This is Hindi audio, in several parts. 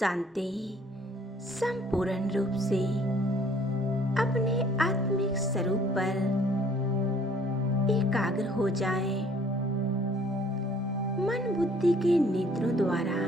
शांति संपूर्ण रूप से अपने आत्मिक स्वरूप पर एकाग्र हो जाएं। मन बुद्धि के नेत्रों द्वारा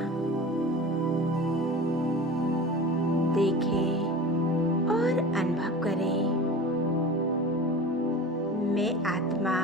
देखें और अनुभव करें। मैं आत्मा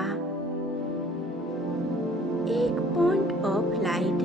एक पॉइंट ऑफ लाइट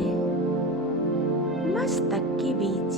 मस्तक के बीच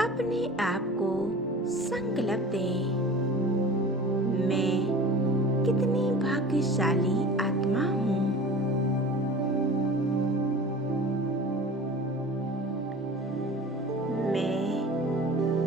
अपने आप को संकल्प दें। मैं कितनी भाग्यशाली आत्मा हूँ। मैं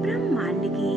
ब्रह्मांड की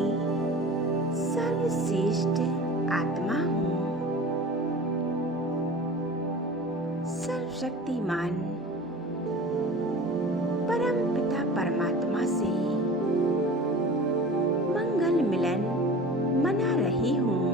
सर्वश्रेष्ठ आत्मा हूँ। सर्वशक्तिमान परम पिता परमात्मा से मंगल मिलन मना रही हूँ।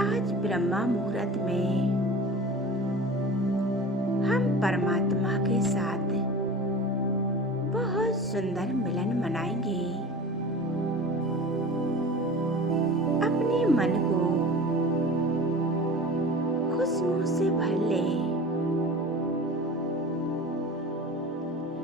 आज ब्रह्मा मुहूर्त में हम परमात्मा के साथ बहुत सुंदर मिलन मनाएंगे। अपने मन को खुशियों से भर लें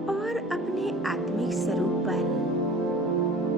और अपने आत्मिक स्वरूप पर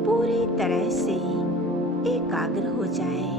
पूरी तरह से एकाग्र हो जाएं।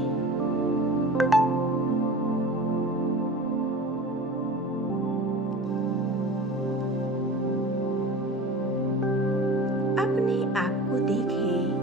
अपने आप को देखें।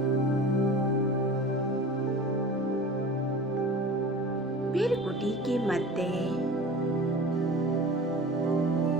भीड़कुटी के मध्य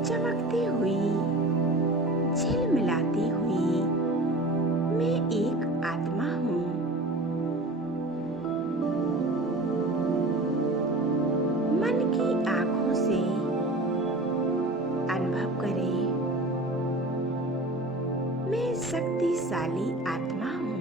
चमकती हुई झिलमिलाती हुई मैं एक आत्मा हूँ। मन की आंखों से अनुभव करें। मैं शक्तिशाली आत्मा हूँ।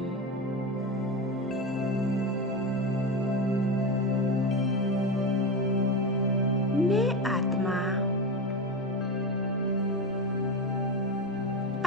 मैं आत्मा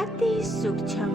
अति सूक्ष्म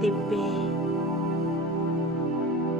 दिव्य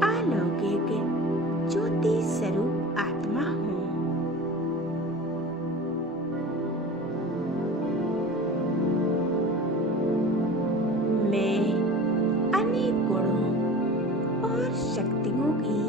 अलौकिक ज्योति स्वरूप आत्मा हूँ। मैं अनेक गुणों और शक्तियों की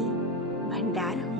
भंडार हूँ।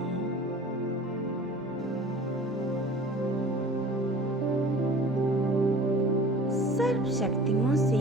सर्व शक्तियों से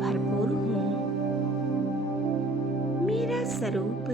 भरपूर हूँ। मेरा स्वरूप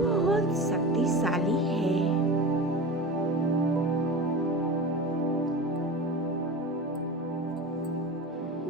बहुत शक्तिशाली है।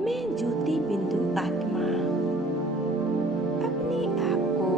मैं ज्योति बिंदु आत्मा अपने आप को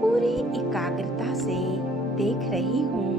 पूरी एकाग्रता से देख रही हूँ।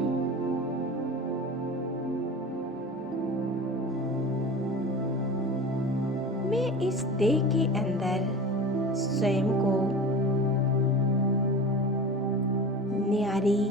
मैं इस देह के अंदर स्वयं को न्यारी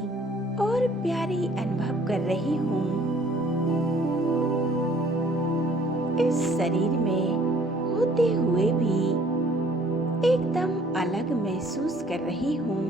और प्यारी अनुभव कर रही हूँ। इस शरीर में होते हुए भी एकदम अलग महसूस कर रही हूँ।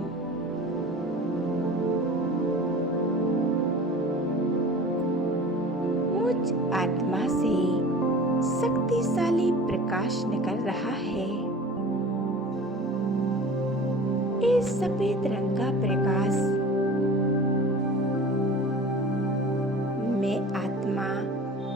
मुझ आत्मा से शक्तिशाली प्रकाश निकल रहा है। इस सफेद रंग का प्रकाश मैं आत्मा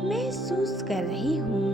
महसूस कर रही हूँ।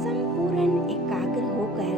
संपूर्ण एकाग्र होकर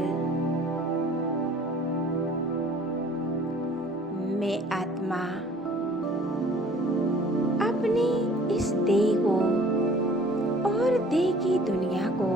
मैं आत्मा अपनी इस देह को और देह की दुनिया को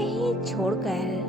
यहीं छोड़कर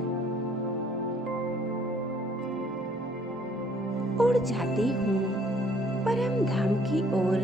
उड़ जाती हूँ परम धाम की ओर।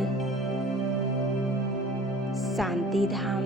शांति धाम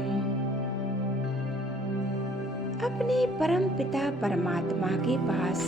अपने परम पिता परमात्मा के पास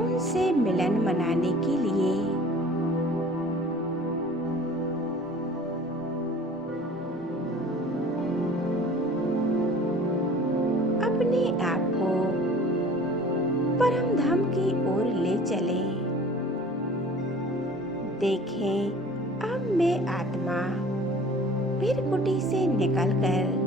उनसे मिलन मनाने के लिए अपने आप को परम धाम की ओर ले चले। देखें, अब मैं आत्मा फिर कुटी से निकलकर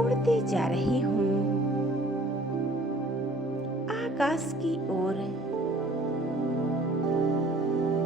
उड़ती जा रही हूँ आकाश की ओर।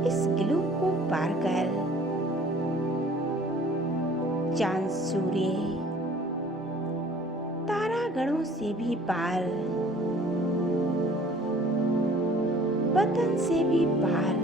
इस गिलू को पार कर चांद, सूर्य, तारागणों से भी पार, वतन से भी पार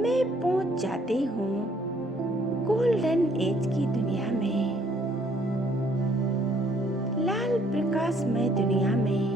मैं पहुंच जाती हूँ गोल्डन एज की दुनिया में, लाल प्रकाशमय दुनिया में।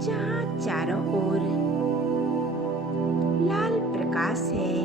जहाँ चारों ओर लाल प्रकाश है।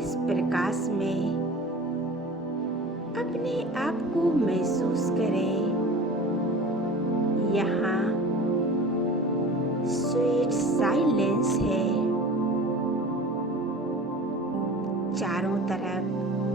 इस प्रकाश में अपने आप को महसूस करें। यहाँ स्वीट साइलेंस है। चारों तरफ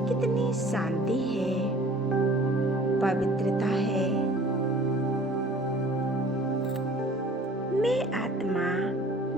कितनी शांति है, पवित्रता है। मैं आत्मा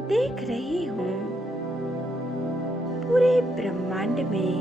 देख रही हूँ पूरे ब्रह्मांड में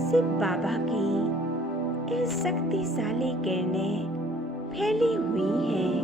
शिव बाबा की ये शक्तिशाली किरणें फैली हुई हैं।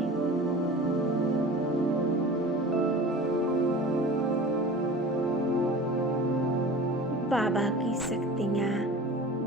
बाबा की शक्तियाँ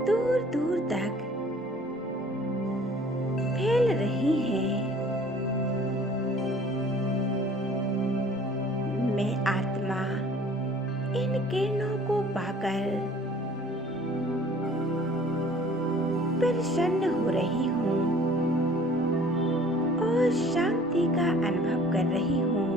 दूर दूर तक फैल रही हैं। मैं आत्मा इन किरणों को पाकर प्रसन्न हो रही हूँ और शांति का अनुभव कर रही हूँ।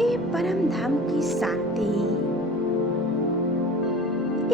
ये परम धाम की शांति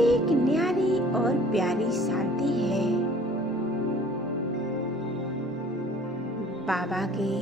एक न्यारी और प्यारी शांति है। बाबा के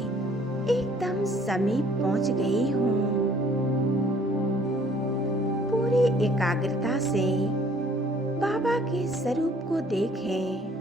एकदम समीप पहुंच गई हूँ। पूरी एकाग्रता से बाबा के स्वरूप को देखें।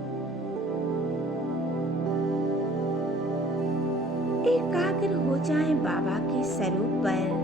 एकाग्र हो जाएं बाबा के स्वरूप पर।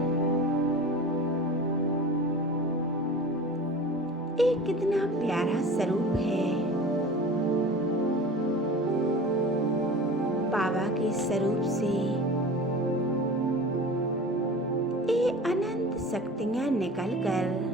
ये कितना प्यारा स्वरूप है। बाबा के स्वरूप से ये अनंत शक्तियां निकलकर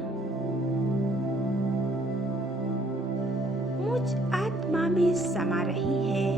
मुझ आत्मा में समा रही है।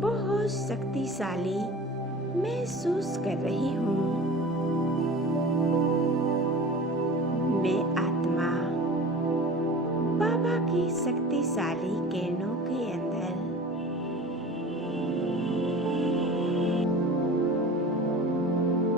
बहुत शक्तिशाली महसूस कर रही हूँ। मैं आत्मा बाबा की शक्तिशाली किरणों के अंदर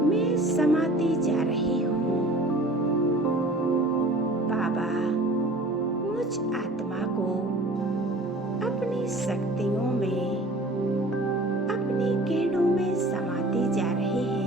मैं समाती जा रही हूँ। बाबा मुझ आत्मा को अपनी शक्तियों में, अपनी किरणों में समाते जा रहे हैं।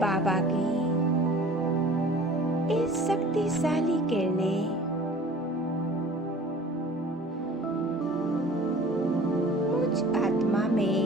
बाबा की इस शक्तिशाली किरणें मुझ आत्मा में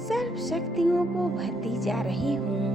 सर्व शक्तियों को भरती जा रही हूँ।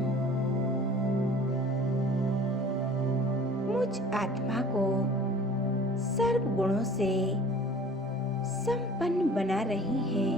मुझ आत्मा को सर्व गुणों से संपन्न बना रही है।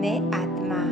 मैं आत्मा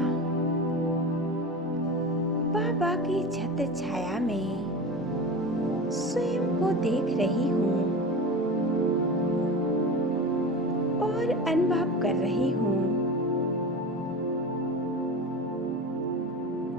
बाबा की की छत्र छाया में स्वयं को देख रही हूँ और अनुभव कर रही हूँ।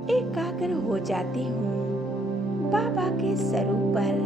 एकाग्र हो जाती हूँ बाबा के स्वरूप पर।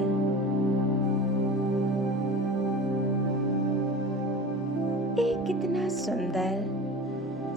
एक कितना सुंदर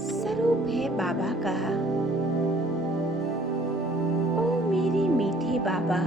स्वरूप है बाबा का। ओ मेरे मीठे बाबा,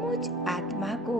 मुझ आत्मा को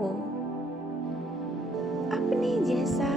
अपने जैसा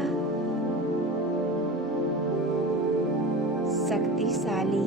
शक्तिशाली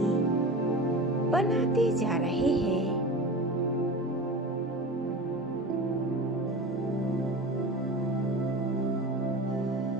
बनाते जा रहे हैं।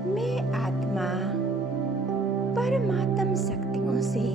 मैं आत्मा परमात्म शक्तियों से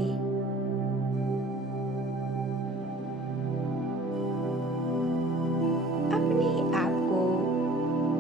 अपने आप को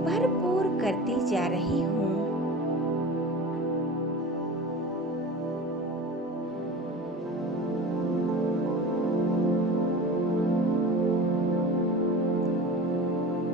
भरपूर करती जा रही हूँ।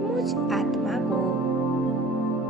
मुझ आत्मा को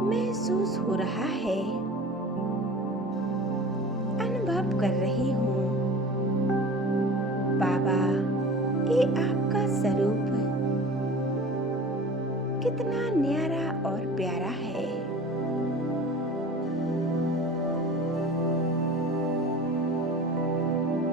महसूस हो रहा है, अनुभव कर रही हूँ बाबा, ये आपका स्वरूप कितना न्यारा और प्यारा है।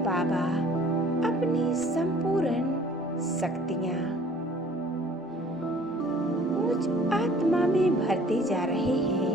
बाबा अपनी संपूर्ण शक्तियाँ मुझ आत्मा में भरते जा रहे हैं।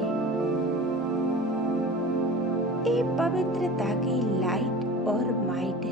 ये पवित्रता की लाइट और माइट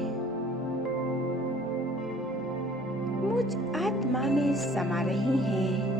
मुझ आत्मा में समा रही हैं।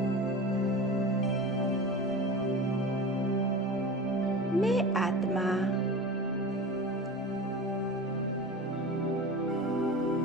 मैं आत्मा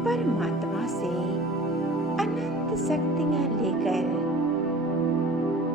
परमात्मा से अनंत शक्तियाँ लेकर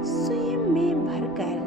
स्वयं में भरकर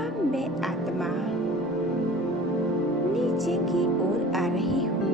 अब मैं आत्मा नीचे की ओर आ रही हूँ।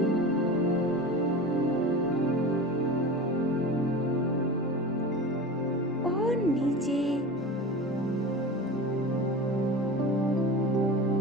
और नीचे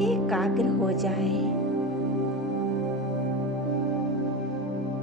एकाग्र हो जाए,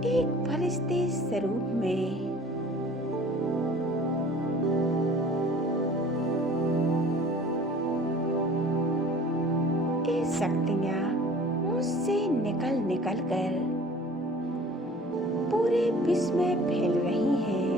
एक फरिश्ते स्वरूप में ये शक्तियाँ मुझसे निकल कर पूरे विश्व में फैल रही हैं।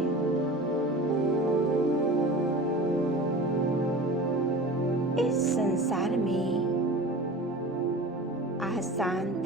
इस संसार में अशांत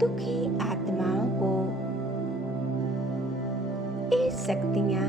दुखी आत्माओं को ये शक्तियाँ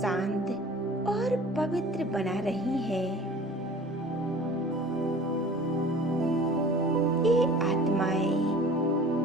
शांत और पवित्र बना रही हैं। ये आत्माएं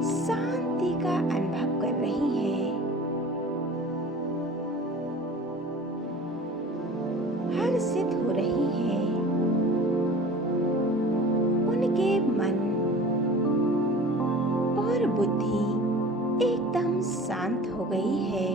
शांति का अनुभव कर रही हैं। हर्षित हो रही हैं। उनके मन और बुद्धि एकदम शांत हो गई है।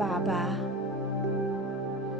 बाबा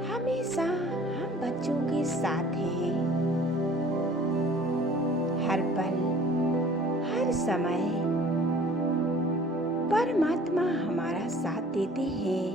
हमेशा हम बच्चों के साथ हैं। हर पल हर समय परमात्मा हमारा साथ देते हैं।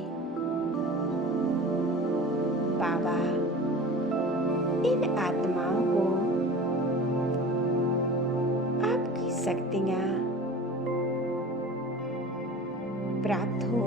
बाबा इन आत्माओं को आपकी शक्तियाँ प्राप्त हो,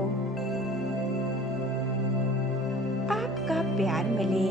आपका प्यार मिले,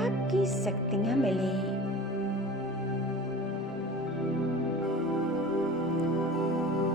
आपकी शक्तियाँ मिले।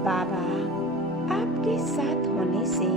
बाबा आपके साथ होने से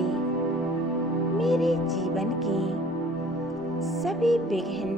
मेरे जीवन की सभी विघ्न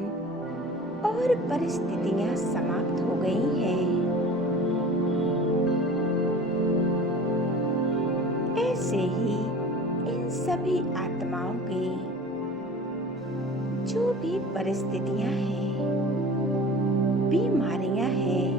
और परिस्थितियां समाप्त हो गई हैं। ऐसे ही इन इन सभी आत्माओं के जो भी परिस्थितियां हैं, बीमारियां हैं,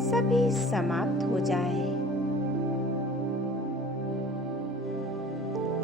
सभी समाप्त हो जाए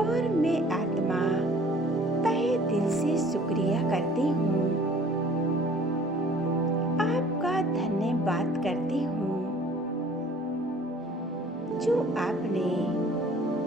और मैं आत्मा तहे दिल से शुक्रिया करती हूँ, आपका धन्यवाद करती हूँ जो आपने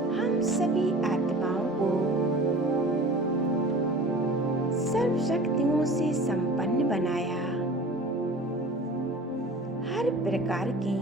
हम सभी आत्माओं को सर्व शक्तियों से संपन्न बनाया, हर प्रकार की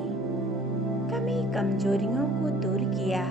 कमी कमजोरियों को दूर किया।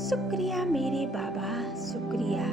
शुक्रिया मेरे बाबा, शुक्रिया।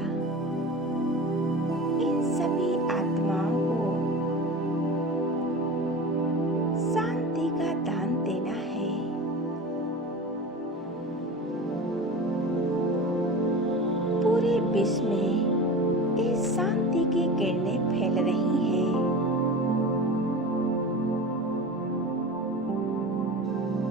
इन सभी आत्माओं को शांति का दान देना है। पूरे विश्व में इस शांति की किरणें फैल रही हैं।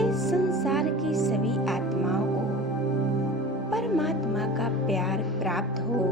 इस संसार की सभी आत्माओं को परमात्मा का प्यार प्राप्त हो।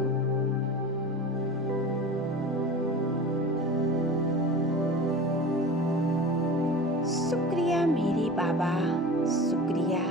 शुक्रिया मेरे बाबा, शुक्रिया।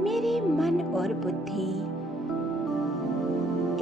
मेरे मन और बुद्धि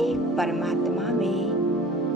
एक परमात्मा में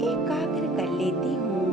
एकाग्र कर लेती हूँ।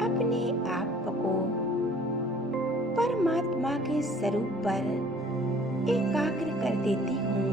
अपने आप को परमात्मा के स्वरूप पर एकाग्र कर देती हूँ।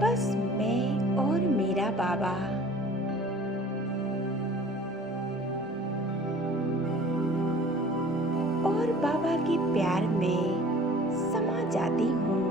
बस मैं और मेरा बाबा। और बाबा के प्यार में समा जाती हूँ,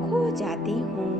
खो जाती हूँ।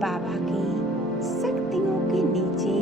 बाबा की शक्तियों के नीचे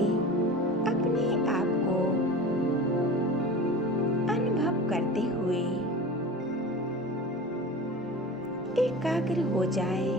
अपने आप को अनुभव करते हुए एकाग्र हो जाए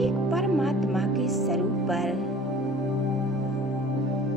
एक परमात्मा के स्वरूप पर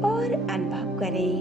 और अनुभव करें।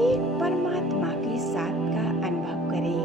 एक परमात्मा के साथ का अनुभव करें।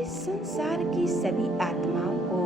इस संसार की सभी आत्माओं को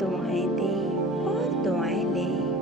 दुआएं दें और दुआएं लें।